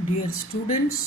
Dear students,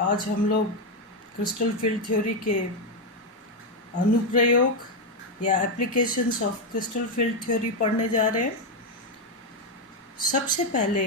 आज हम लोग क्रिस्टल फील्ड थ्योरी के अनुप्रयोग या applications of crystal field theory पढ़ने जा रहे हैं। सबसे पहले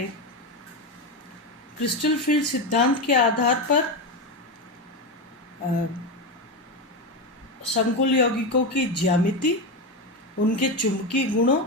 क्रिस्टल फील्ड सिद्धांत के आधार पर संकुल यौगिकों की ज्यामिति, उनके चुंबकीय गुणों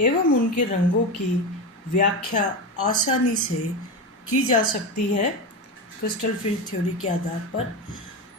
एवं उनके रंगों की व्याख्या आसानी से की जा सकती है क्रिस्टल फील्ड थ्योरी के आधार पर।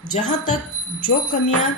जहाँ तक जो कमियाँ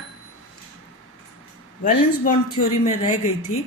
वैलेंस बॉन्ड थ्योरी में रह गई थी,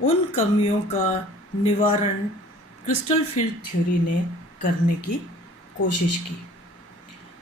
उन कमियों का निवारण क्रिस्टल फील्ड थ्योरी ने करने की कोशिश की।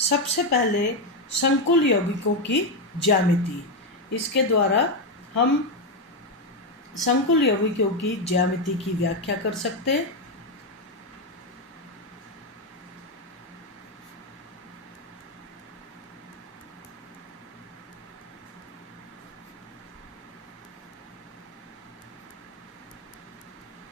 सबसे पहले संकुल यौगिकों की ज्यामिति, इसके द्वारा हम संकुल यौगिकों की ज्यामिति की व्याख्या कर सकते हैं।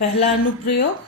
पहला अनुप्रयोग,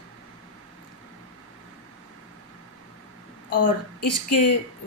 और इसके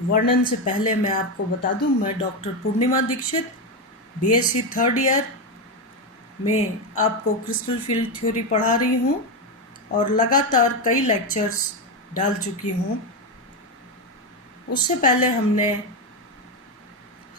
वर्णन से पहले मैं आपको बता दूं, मैं डॉक्टर पूर्णिमा दीक्षित बीएससी थर्ड ईयर में आपको क्रिस्टल फील्ड थ्योरी पढ़ा रही हूं और लगातार कई लेक्चर्स डाल चुकी हूं। उससे पहले हमने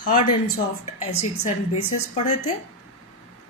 hard and soft acids and bases पढ़े थे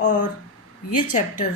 और ये चैप्टर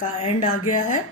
का एंड आ गया है।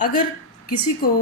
अगर किसी को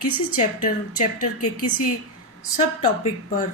किसी चैप्टर के किसी सब टॉपिक पर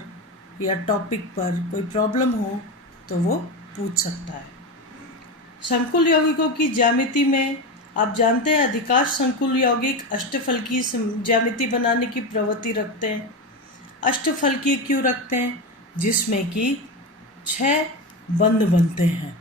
या टॉपिक पर कोई प्रॉब्लम हो तो वो पूछ सकता है। संकुल यौगिकों की ज्यामिति में आप जानते हैं, अधिकांश संकुल यौगिक अष्टफलकीय ज्यामिति बनाने की प्रवृत्ति रखते हैं। अष्टफलकीय क्यों रखते हैं? जिसमें कि 6 बंध बनते हैं।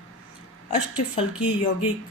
अष्टफलकीय यौगिक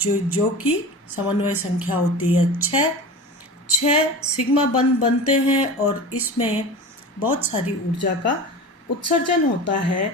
जो कि समन्वय संख्या होती है 6 सिग्मा बंध बनते हैं और इसमें बहुत सारी ऊर्जा का उत्सर्जन होता है।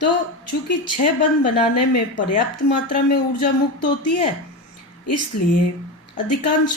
तो चूंकि 6 बंध बनाने में पर्याप्त मात्रा में ऊर्जा मुक्त होती है, इसलिए अधिकांश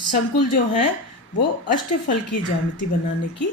संकुल जो हैं वो अष्टफलकीय ज्यामिति बनाने की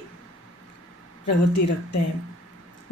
प्रवृत्ति रखते हैं।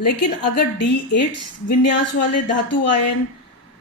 लेकिन अगर D8 विन्यास वाले धातु आयन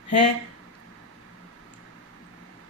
हैं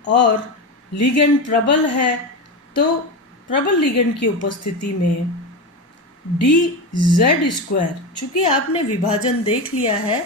और लिगेंड प्रबल है, तो प्रबल लिगेंड की उपस्थिति में dz², चूंकि आपने विभाजन देख लिया है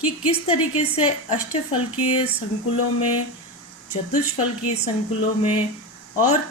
कि किस तरीके से अष्टफलकीय संकुलों में, चतुष्फलकीय संकुलों में और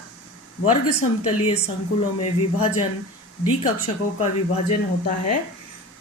वर्ग समतलीय संकुलों में विभाजन, डी कक्षकों का विभाजन होता है।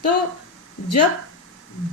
तो जब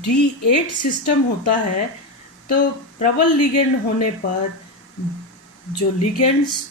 D8 सिस्टम होता है तो प्रबल लिगेंड होने पर जो लिगेंड्स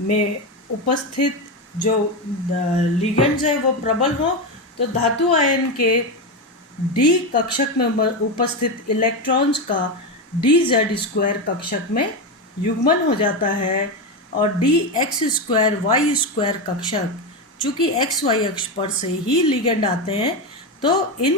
में उपस्थित जो लिगेंड्स है वो प्रबल हो, तो धातु आयन के डी कक्षक में उपस्थित इलेक्ट्रॉन्स का dz² कक्षक में युग्मन हो जाता है और dx²y² कक्षक, चूँकि xy अक्ष पर से ही लिगेंड आते हैं, तो इन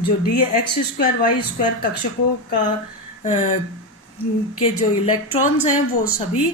जो dx²y² कक्षकों का के जो इलेक्ट्रॉन्स हैं वो सभी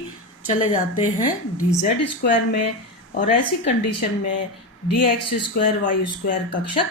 चले जाते हैं dz² में, और ऐसी कंडीशन में dx²y² कक्षक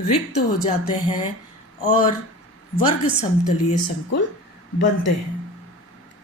रिक्त हो जाते हैं और वर्ग समतलीय संकुल बनते हैं।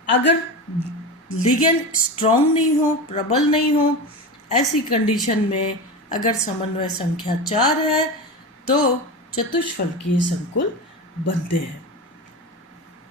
अगर लिगेंड स्ट्रॉन्ग नहीं हो, प्रबल नहीं हो, ऐसी कंडीशन में अगर समन्वय संख्या 4 है तो चतुष्फलकीय संकुल बनते हैं।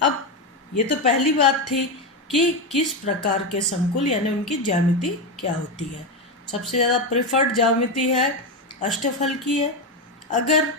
अब ये तो पहली बात थी कि किस प्रकार के संकुल यानी उनकी ज्यामिति क्या होती है। सबसे ज़्यादा प्रेफर्ड ज्यामिति है अष्टफलकीय। अगर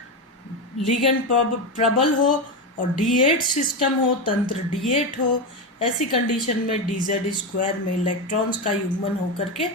लिगेंड प्रबल हो और D8 सिस्टम हो, तंत्र D8 हो, ऐसी कंडीशन में dz² में इलेक्ट्रॉन्स का युग्मन होकर के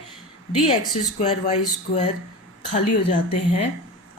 dx²y² खाली हो जाते हैं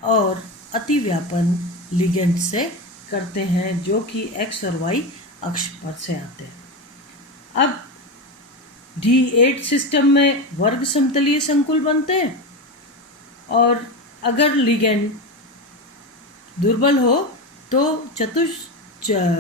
और अतिव्यापन लिगेंड से करते हैं, जो कि x और y अक्ष पर से आते हैं। अब D8 सिस्टम में वर्ग समतलीय संकुल बनते हैं और अगर लिगेंड दुर्बल हो तो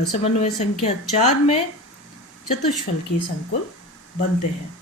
समन्वय संख्या 4 में चतुष्फलकीय संकुल बनते हैं।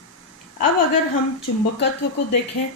अब अगर हम चुंबकत्व को देखें,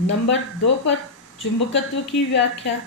नंबर 2 पर चुंबकत्व की व्याख्या।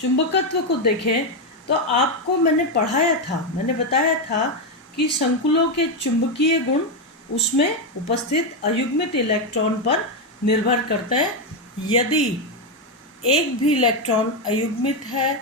चुंबकत्व को देखें तो आपको मैंने बताया था कि संकुलों के चुंबकीय गुण उसमें उपस्थित अयुग्मित इलेक्ट्रॉन पर निर्भर करते हैं। यदि एक भी इलेक्ट्रॉन अयुग्मित है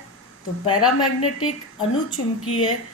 तो पैरामैग्नेटिक, अनुचुंबकीय,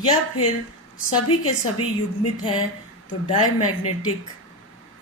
या फिर सभी के सभी युग्मित हैं तो डायमैग्नेटिक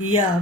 या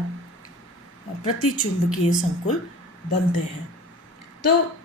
प्रतिचुंबकीय संकुल बनते हैं। तो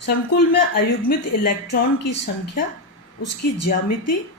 संकुल में अयुग्मित इलेक्ट्रॉन की संख्या, उसकी ज्यामिति,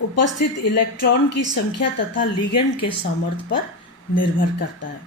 उपस्थित इलेक्ट्रॉन की संख्या तथा लिगेंड के सामर्थ्य पर निर्भर करता है।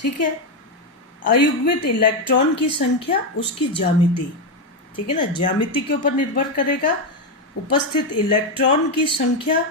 ठीक है, अयुग्मित इलेक्ट्रॉन की संख्या, उसकी ज्यामिति, ठीक है ना, ज्यामिति के ऊपर निर्भर करेगा। उपस्थित इलेक्ट्रॉन की संख्या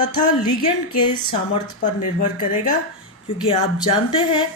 तथा लिगेंड के सामर्थ्य पर निर्भर करेगा, क्योंकि आप जानते हैं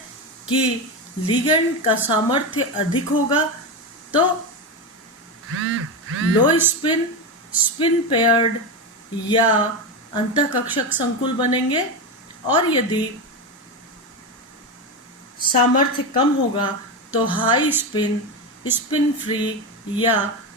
कि लिगेंड का सामर्थ्य अधिक होगा तो लो स्पिन, स्पिन पेयर्ड या अंतःकक्षक संकुल बनेंगे, और यदि सामर्थ्य कम होगा तो हाई स्पिन, स्पिन फ्री या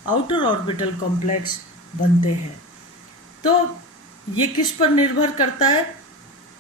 आउटर ऑर्बिटल कॉम्प्लेक्स बनते हैं। तो ये किस पर निर्भर करता है?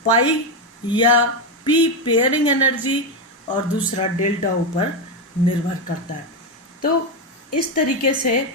पाई या पी पेयरिंग एनर्जी, और दूसरा डेल्टा ऊपर निर्भर करता है। तो इस तरीके से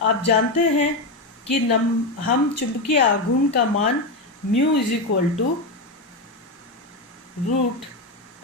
आप जानते हैं कि हम चुंबकीय आघूर्ण का मान mu is equal to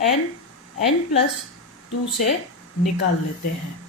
√n+2 से निकाल लेते हैं।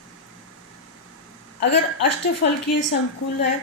अगर अष्टफलकीय संकुल है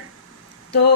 तो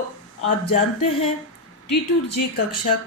आप जानते हैं T2G कक्षक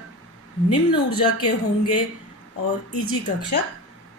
निम्न ऊर्जा के होंगे और EG कक्षक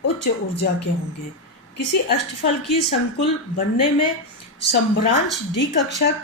उच्च ऊर्जा के होंगे। किसी अष्टफलकीय संकुल बनने में संभ्रांश D कक्षक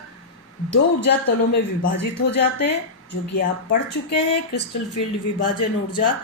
2 ऊर्जा तलों में विभाजित हो जाते हैं, जो कि आप पढ़ चुके हैं। क्रिस्टल फील्ड विभाजन ऊर्जा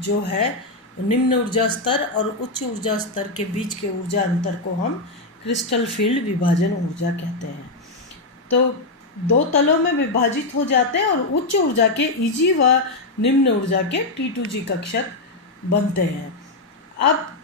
जो है निम्न ऊर्जा स्तर और उच्च ऊर्जा स्तर के बीच के ऊर्जा अंतर को हम क्रिस्टल फील्ड विभाजन ऊर्जा कहते हैं। तो 2 तलों में विभाजित हो जाते हैं और उच्च ऊर्जा के EG व निम्न ऊर्जा के T2G कक्षक बनते हैं। अब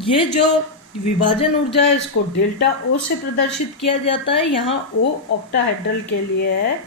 ये जो विभाजन ऊर्जा है इसको डेल्टा O से प्रदर्शित किया जाता है। यहाँ O ऑक्टाहेड्रल के लिए है।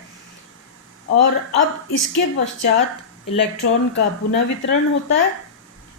और अब इसके पश्चात इलेक्ट्रॉन का पुनर्वितरण होता है,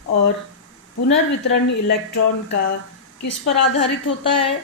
और पुनर्वितरण इलेक्ट्रॉन का किस पर आधारित होता है?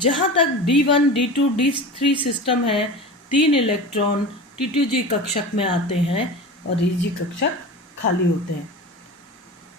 जहाँ तक D1, D2, D3 सिस्टम है, 3 इलेक्ट्रॉन T2G कक्षक में आते हैं और EG कक्षक खाली होते हैं।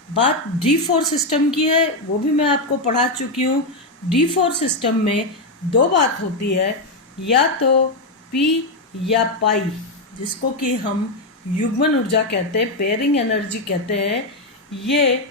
बात D4 सिस्टम की है, वो भी मैं आपको पढ़ा चुकी हूँ। D4 सिस्टम में 2 बात होती है, या तो P या पाई, जिसको कि हम युग्मन ऊर्जा कहते हैं, पेयरिंग एनर्जी कहते हैं, ये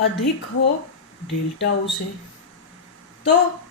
अधिक हो डेल्टा O से। तो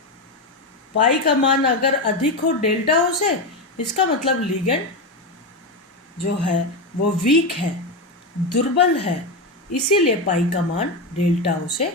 पाई का मान अगर अधिक हो डेल्टा O से, इसका मतलब लिगेंड जो है वो वीक है, दुर्बल है, इसीलिए पाई का मान डेल्टा O से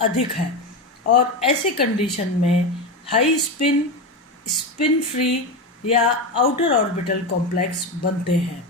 अधिक है। और ऐसे कंडीशन में हाई स्पिन, स्पिन फ्री या आउटर ऑर्बिटल कॉम्प्लेक्स बनते हैं।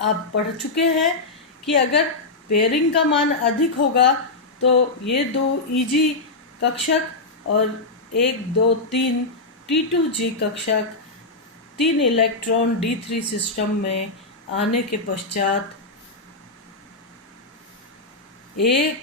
आप पढ़ चुके हैं कि अगर पेयरिंग का मान अधिक होगा तो ये 2 EG कक्षक और 1, 2, 3 T2G कक्षक 3 इलेक्ट्रॉन D3 सिस्टम में आने के पश्चात 1,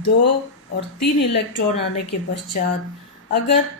2 और 3 इलेक्ट्रॉन आने के पश्चात अगर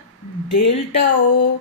डेल्टा O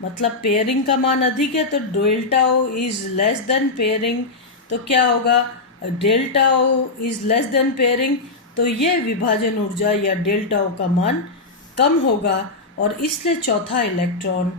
मतलब पेयरिंग का मान अधिक है तो delta O is less than pairing, तो क्या होगा? Delta O is less than pairing, तो ये विभाजन ऊर्जा या डेल्टा O का मान कम होगा, और इसलिए चौथा इलेक्ट्रॉन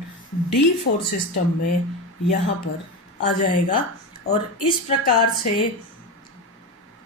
D4 सिस्टम में यहाँ पर आ जाएगा और इस प्रकार से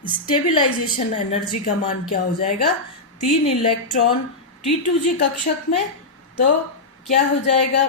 स्टेबिलाइजेशन एनर्जी का मान क्या हो जाएगा, 3 इलेक्ट्रॉन T2G कक्षक में, तो क्या हो जाएगा,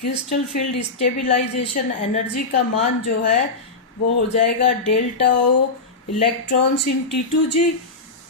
क्रिस्टल फील्ड स्टेबिलाइजेशन एनर्जी का मान जो है वो हो जाएगा delta O electrons in T2G।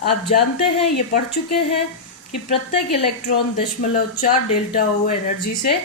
आप जानते हैं, ये पढ़ चुके हैं कि प्रत्येक इलेक्ट्रॉन 0.4 डेल्टा ओ एनर्जी से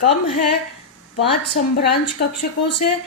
कम है 5 संभ्रांश कक्षकों से,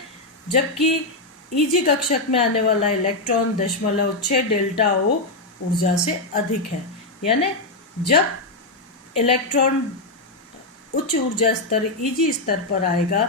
जबकि EG कक्षक में आने वाला इलेक्ट्रॉन 0.6 डेल्टा ओ ऊर्जा से अधिक है। यानी जब इलेक्ट्रॉन उच्च ऊर्जा स्तर EG स्तर पर आएगा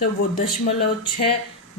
तो वो 0.6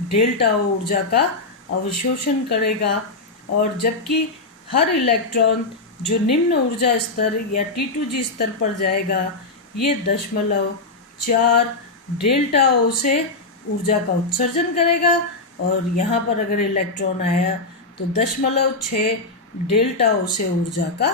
डेल्टा ओ ऊर्जा का अवशोषण करेगा, और जबकि हर इलेक्ट्रॉन जो निम्न ऊर्जा स्तर या T2G स्तर पर जाएगा ये 0.4 डेल्टा ओ से ऊर्जा का उत्सर्जन करेगा, और यहाँ पर अगर इलेक्ट्रॉन आया तो 0.6 डेल्टा ओ से ऊर्जा का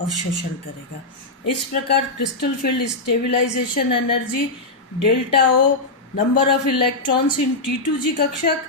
अवशोषण करेगा। इस प्रकार crystal field stabilization energy delta O, number of electrons in T2G कक्षक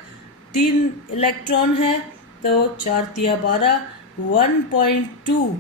3 इलेक्ट्रॉन है तो 4 तिया 12, 1.2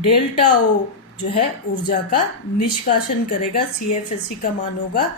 डेल्टा ओ जो है ऊर्जा का निष्कासन करेगा। CFSE का मान होगा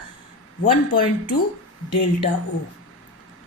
1.2 डेल्टा ओ।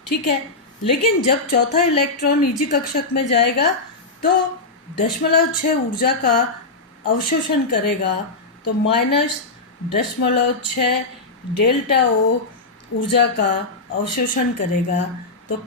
ठीक है, लेकिन जब चौथा इलेक्ट्रॉन EG कक्षक में जाएगा तो 0.6 ऊर्जा का अवशोषण करेगा, तो -0.6 डेल्टा ओ ऊर्जा का अवशोषण करेगा, तो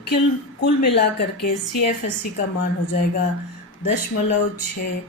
कुल मिलाकर के CFSE का मान हो जाएगा 0.6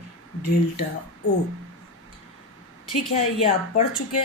डेल्टा ओ। ठीक है, ये आप पढ़ चुके।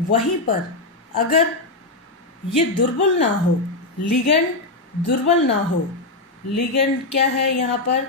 वहीं पर अगर ये दुर्बल ना हो, लिगेंड दुर्बल ना हो, लिगेंड क्या है यहाँ पर,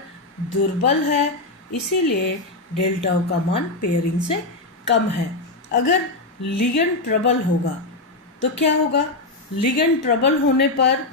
दुर्बल है, इसीलिए डेल्टा ओ का मान पेयरिंग से कम है। अगर लिगेंड प्रबल होगा तो क्या होगा, लिगेंड प्रबल होने पर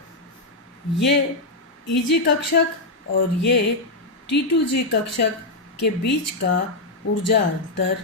ये EG कक्षक और ये T2G कक्षक के बीच का ऊर्जा अंतर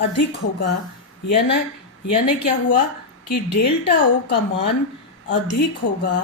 अधिक होगा, यानी क्या हुआ कि डेल्टा ओ का मान अधिक होगा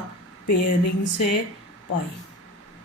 पेयरिंग से पाई।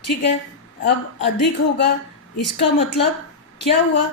ठीक है, अब अधिक होगा, इसका मतलब क्या हुआ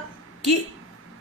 कि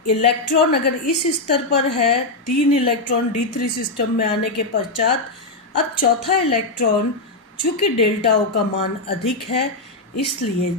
इलेक्ट्रॉन अगर इस स्तर पर है, 3 इलेक्ट्रॉन D3 सिस्टम में आने के पश्चात अब चौथा इलेक्ट्रॉन चूंकि डेल्टा ओ का मान अधिक है, इसलिए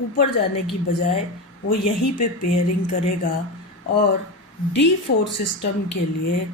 ऊपर जाने की बजाय वो यहीं पे पेयरिंग करेगा, और D4 सिस्टम के लिए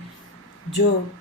जो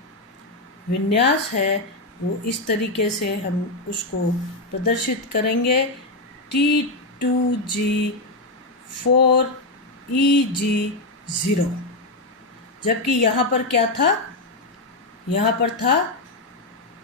विन्यास है वो इस तरीके से हम उसको प्रदर्शित करेंगे, T2G4 EG0, जबकि यहाँ पर क्या था, यहाँ पर था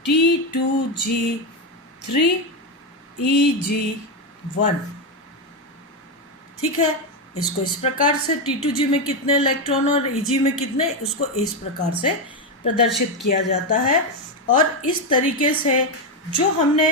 T2G3 EG1। ठीक है, इसको इस प्रकार से T2G में कितने इलेक्ट्रॉन और EG में कितने, उसको इस प्रकार से प्रदर्शित किया जाता है। और इस तरीके से जो हमने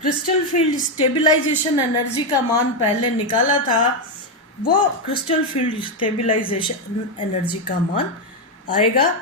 क्रिस्टल फील्ड स्टेबिलाइजेशन एनर्जी का मान पहले निकाला था, वो क्रिस्टल फील्ड स्टेबिलाइजेशन एनर्जी का मान आएगा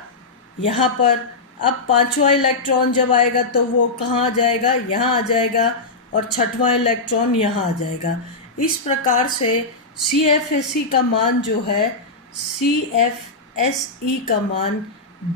यहाँ पर। अब 5वां इलेक्ट्रॉन जब आएगा तो वो कहाँ आ जाएगा, यहाँ आ जाएगा, और 6वां इलेक्ट्रॉन यहाँ आ जाएगा। इस प्रकार से CFSE का मान जो है, CFSE का मान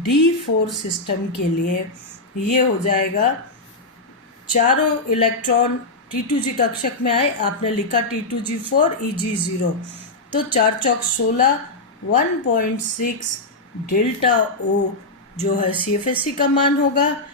D4 सिस्टम के लिए ये हो जाएगा, चारों इलेक्ट्रॉन T2G कक्षक में आए, आपने लिखा T2G4 EG0, तो 4 चौक 16, 1.6 डेल्टा ओ जो है CFSE का मान होगा।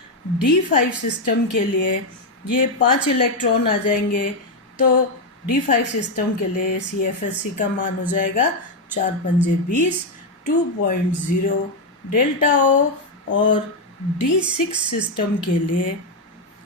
D5 सिस्टम के लिए ये 5 इलेक्ट्रॉन आ जाएंगे, तो D5 सिस्टम के लिए CFSE का मान हो जाएगा 4 पंजे 20, 2.0 डेल्टा ओ, और D6 सिस्टम के लिए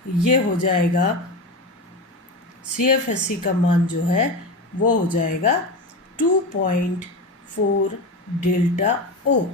ये हो जाएगा CFSE का मान जो है वो हो जाएगा 2.4 डेल्टा ओ।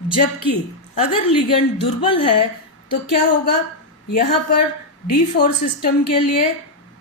जबकि अगर लिगेंड दुर्बल है तो क्या होगा, यहाँ पर D4 सिस्टम के लिए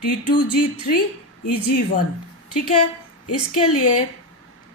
T2G3 EG1, ठीक है, इसके लिए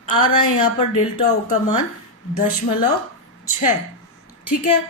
आ रहा है यहाँ पर डेल्टा ओ का मान 0.6। ठीक है,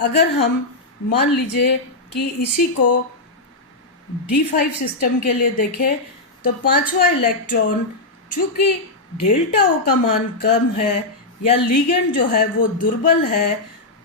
अगर हम मान लीजिए कि इसी को D5 सिस्टम के लिए देखें तो पांचवा इलेक्ट्रॉन चूंकि डेल्टा ओ का मान कम है या लिगेंड जो है वो दुर्बल है,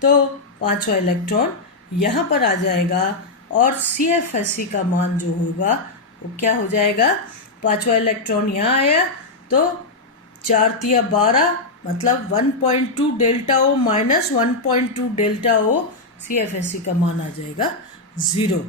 तो पांचवा इलेक्ट्रॉन यहाँ पर आ जाएगा और CFSE का मान जो होगा वो क्या हो जाएगा, पांचवा इलेक्ट्रॉन यहाँ आया तो 4 तिया 12 मतलब 1.2 डेल्टा ओ माइनस 1.2 डेल्टा ओ, CFSE का मान आ जाएगा 0।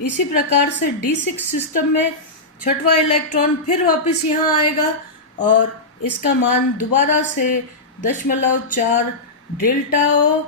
इसी प्रकार से D6 सिस्टम में छठवां इलेक्ट्रॉन फिर वापस यहाँ आएगा और इसका मान दोबारा से 0.4 डेल्टा ओ।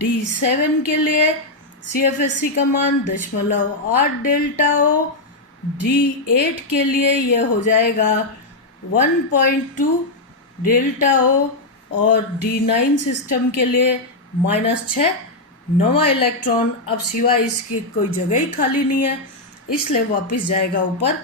D7 के लिए CFSE का मान 0.8 डेल्टा ओ। D8 के लिए ये हो जाएगा 1.2 डेल्टा ओ और D9 सिस्टम के लिए -6। नौवां इलेक्ट्रॉन अब सिवाय इसकी कोई जगह ही खाली नहीं है, इसलिए वापस जाएगा ऊपर।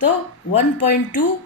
तो 1.2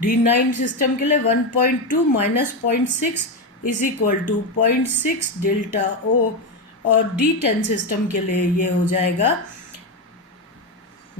D9 सिस्टम के लिए 1.2 minus 0.6 is equal to 0.6 delta O और D10 सिस्टम के लिए ये हो जाएगा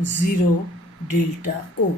0 डेल्टा ओ।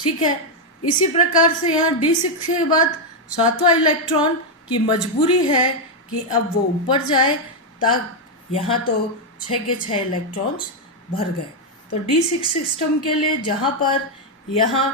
ठीक है, इसी प्रकार से यहाँ D6 के बाद सातवां इलेक्ट्रॉन की मजबूरी है कि अब वो ऊपर जाए, ताकि यहाँ तो 6 के 6 इलेक्ट्रॉन्स भर गए। तो D6 सिस्टम के लिए जहाँ पर यहाँ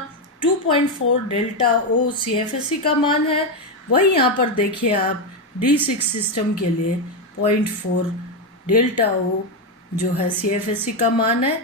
2.4 डेल्टा ओ CFSE का मान है, वही यहाँ पर देखिए आप D6 सिस्टम के लिए 0.4 डेल्टा ओ जो है CFSE का मान है।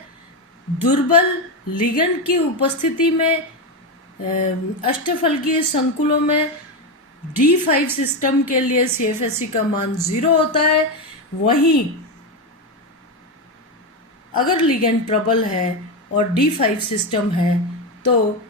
दुर्बल लिगेंड की उपस्थिति में अष्टफलकीय संकुलों में D5 सिस्टम के लिए CFSE का मान 0 होता है। वहीं अगर लिगेंड प्रबल है और D5 सिस्टम है तो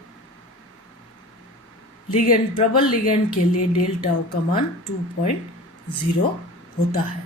लिगेंड प्रबल लिगेंड के लिए डेल्टा ओ का मान 2.0 होता है।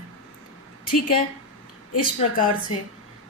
ठीक है, इस प्रकार से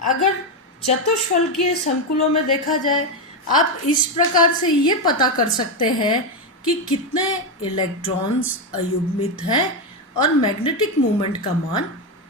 अगर चतुष्फलकीय संकुलों में देखा जाए, आप इस प्रकार से ये पता कर सकते हैं कि कितने इलेक्ट्रॉन्स अयुग्मित हैं और मैग्नेटिक मोमेंट का मान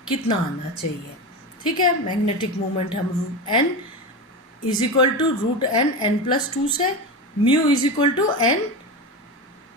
कितना आना चाहिए। ठीक है, मैग्नेटिक मोमेंट हम n is equal to √n+2 से mu is equal to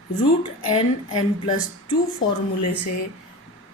n√n+2 फॉर्मूले से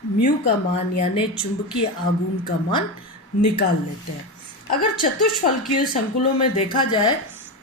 म्यू का मान यानी चुंबकीय आघूर्ण का मान निकाल लेते हैं। अगर चतुष्फलकीय संकुलों में देखा जाए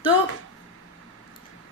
तो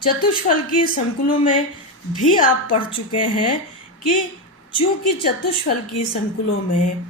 चतुष्फलकीय संकुलों में भी आप पढ़ चुके हैं कि चूंकि चतुष्फलकीय संकुलों में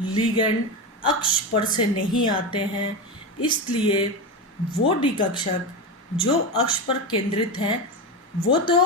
लिगेंड अक्ष पर से नहीं आते हैं, इसलिए वो डी कक्षक जो अक्ष पर केंद्रित हैं वो तो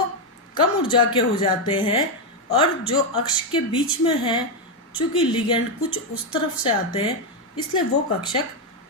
कम ऊर्जा के हो जाते हैं, और जो अक्ष के बीच में हैं चूंकि लिगेंड कुछ उस तरफ से आते हैं इसलिए वो कक्षक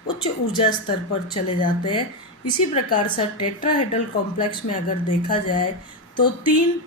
उच्च ऊर्जा स्तर पर चले जाते हैं। इसी प्रकार से टेट्राहेड्रल कॉम्प्लेक्स में अगर देखा जाए तो 3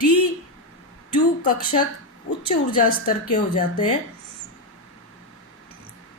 T2 कक्षक उच्च ऊर्जा स्तर के हो जाते हैं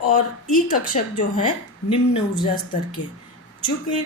और E कक्षक जो हैं निम्न ऊर्जा स्तर के। चूंकि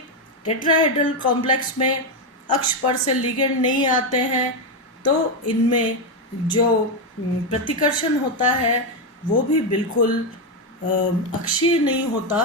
टेट्राहेड्रल कॉम्प्लेक्स में अक्ष पर से लिगेंड नहीं आते हैं तो इनमें जो प्रतिकर्षण होता है वो भी बिल्कुल अक्षीय नहीं होता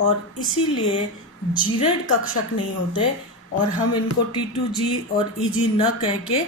और इसीलिए जीरेड कक्षक नहीं होते, और हम इनको T2G और EG न कह के,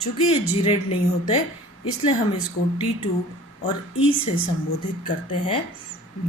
चूँकि ये जीरेड नहीं होते इसलिए हम इसको T2 और E से संबोधित करते हैं।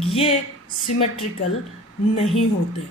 ये सिमेट्रिकल नहीं होते।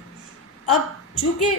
अब चूँकि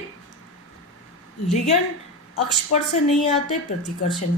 लिगेंड अक्ष पर से नहीं आते, प्रतिकर्षण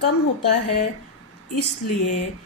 कम होता है, इसलिए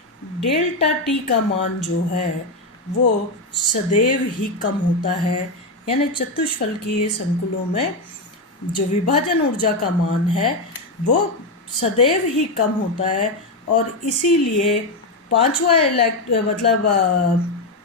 डेल्टा टी का मान जो है वो सदैव ही कम होता है। यानी चतुष्फलकीय संकुलों में जो विभाजन ऊर्जा का मान है वो सदैव ही कम होता है, और इसीलिए पांचवा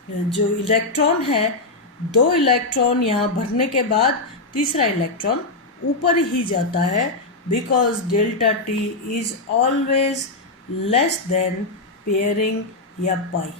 जो इलेक्ट्रॉन है, 2 इलेक्ट्रॉन यहाँ भरने के बाद तीसरा इलेक्ट्रॉन ऊपर ही जाता है, because delta T is always less than pairing या पाई।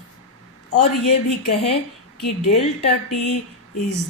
और ये भी कहें कि delta T is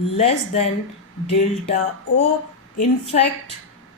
less than delta O. In fact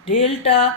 delta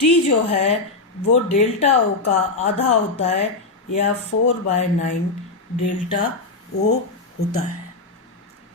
T जो है वो डेल्टा ओ का आधा होता है, या 4/9 डेल्टा ओ होता है।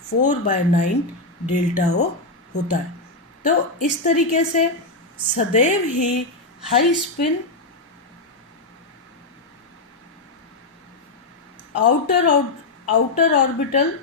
4/9 डेल्टा ओ होता है। तो इस तरीके से सदैव ही हाई स्पिन आउटर ऑर्बिटल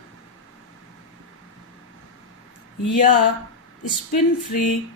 या स्पिन फ्री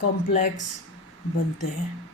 कॉम्प्लेक्स बनते हैं।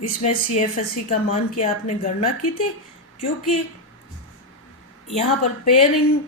इसमें CFSE का मान की आपने गणना की थी, क्योंकि यहाँ पर पेयरिंग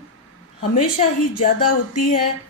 हमेशा ही ज़्यादा होती है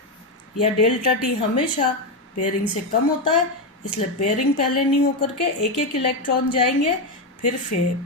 या डेल्टा टी हमेशा पेयरिंग से कम होता है, इसलिए पेयरिंग पहले नहीं हो करके एक एक इलेक्ट्रॉन जाएंगे, फिर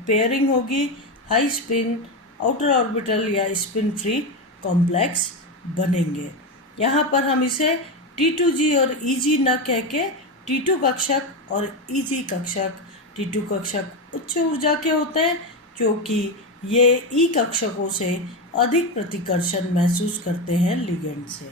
पेयरिंग होगी, हाई स्पिन आउटर ऑर्बिटल या स्पिन फ्री कॉम्प्लेक्स बनेंगे। यहाँ पर हम इसे T2G और EG न कह के T2 कक्षक और EG कक्षक, T2 कक्षक उच्च ऊर्जा के होते हैं क्योंकि ये E कक्षकों से अधिक प्रतिकर्षण महसूस करते हैं लिगेंड से।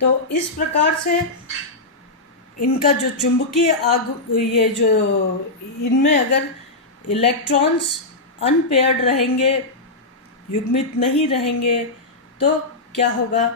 तो इस प्रकार से इनका जो चुंबकीय ये जो इनमें अगर इलेक्ट्रॉन्स अनपेयर्ड रहेंगे, युग्मित नहीं रहेंगे, तो क्या होगा,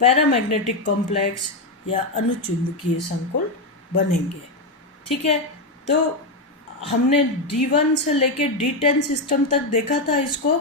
पैरामैग्नेटिक कॉम्प्लेक्स या अनुचुंबकीय संकुल बनेंगे। ठीक है, तो हमने D1 से लेके D10 सिस्टम तक देखा था इसको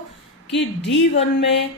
कि D1 में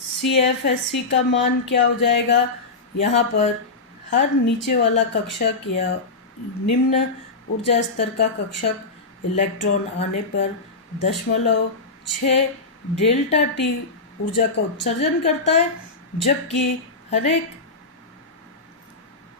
CFSE का मान क्या हो जाएगा। यहाँ पर हर नीचे वाला कक्षक या निम्न ऊर्जा स्तर का कक्षक इलेक्ट्रॉन आने पर 0.6 डेल्टा टी ऊर्जा का उत्सर्जन करता है, जबकि हर एक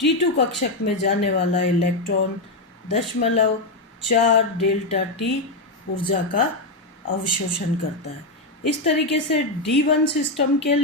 T2 कक्षक में जाने वाला इलेक्ट्रॉन 0.4 डेल्टा टी ऊर्जा का अवशोषण करता है। इस तरीके से D1 सिस्टम के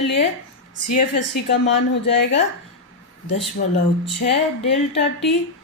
लिए CFSE का मान हो जाएगा 0.6 डेल्टा टी।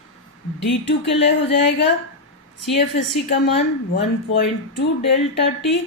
D2 के लिए हो जाएगा CFSE का मान 1.2 डेल्टा टी।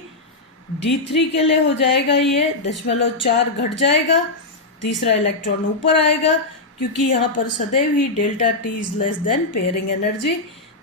D3 के लिए हो जाएगा ये 0.4 घट जाएगा, तीसरा इलेक्ट्रॉन ऊपर आएगा क्योंकि यहाँ पर सदैव ही delta T is less than pairing energy,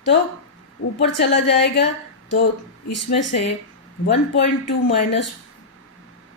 तो ऊपर चला जाएगा। तो इसमें से 1.2 minus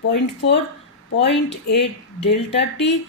0.4 0.8 delta T.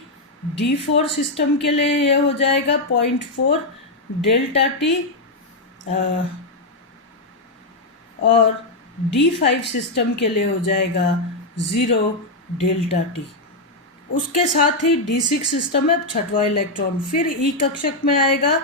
D4 system के लिए यह हो जाएगा 0.4 डेल्टा टी, और D5 सिस्टम के लिए हो जाएगा 0 डेल्टा टी। उसके साथ ही D6 सिस्टम में छठवां इलेक्ट्रॉन फिर E कक्षक में आएगा,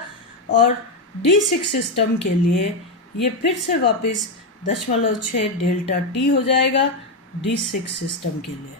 और D6 सिस्टम के लिए ये फिर से वापस 0.6 डेल्टा टी हो जाएगा D6 सिस्टम के लिए।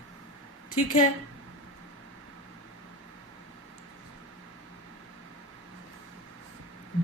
ठीक है,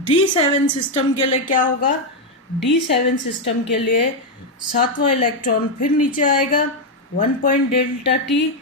D7 सिस्टम के लिए क्या होगा। D7 सिस्टम के लिए सातवां इलेक्ट्रॉन फिर नीचे आएगा 1 डेल्टा टी।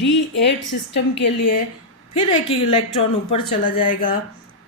D8 सिस्टम के लिए फिर एक इलेक्ट्रॉन ऊपर चला जाएगा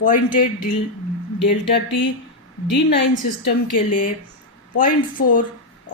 0.8 डेल्टा टी। D9 सिस्टम के लिए 0.4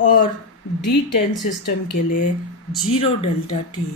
और D10 सिस्टम के लिए 0 डेल्टा टी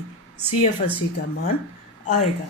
CFSE का मान आएगा।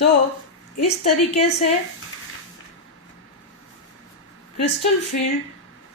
तो इस तरीके से क्रिस्टल फील्ड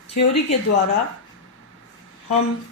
थ्योरी के द्वारा हम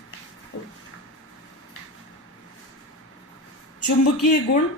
चुंबकीय गुण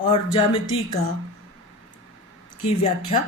और ज्यामिति की व्याख्या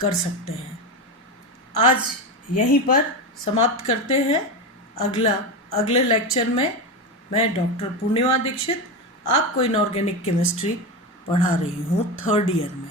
कर सकते हैं। आज यहीं पर समाप्त करते हैं। अगले लेक्चर में मैं डॉक्टर पूर्णिमा दीक्षित आपको इनऑर्गेनिक केमिस्ट्री पढ़ा रही हूँ 3rd ईयर में।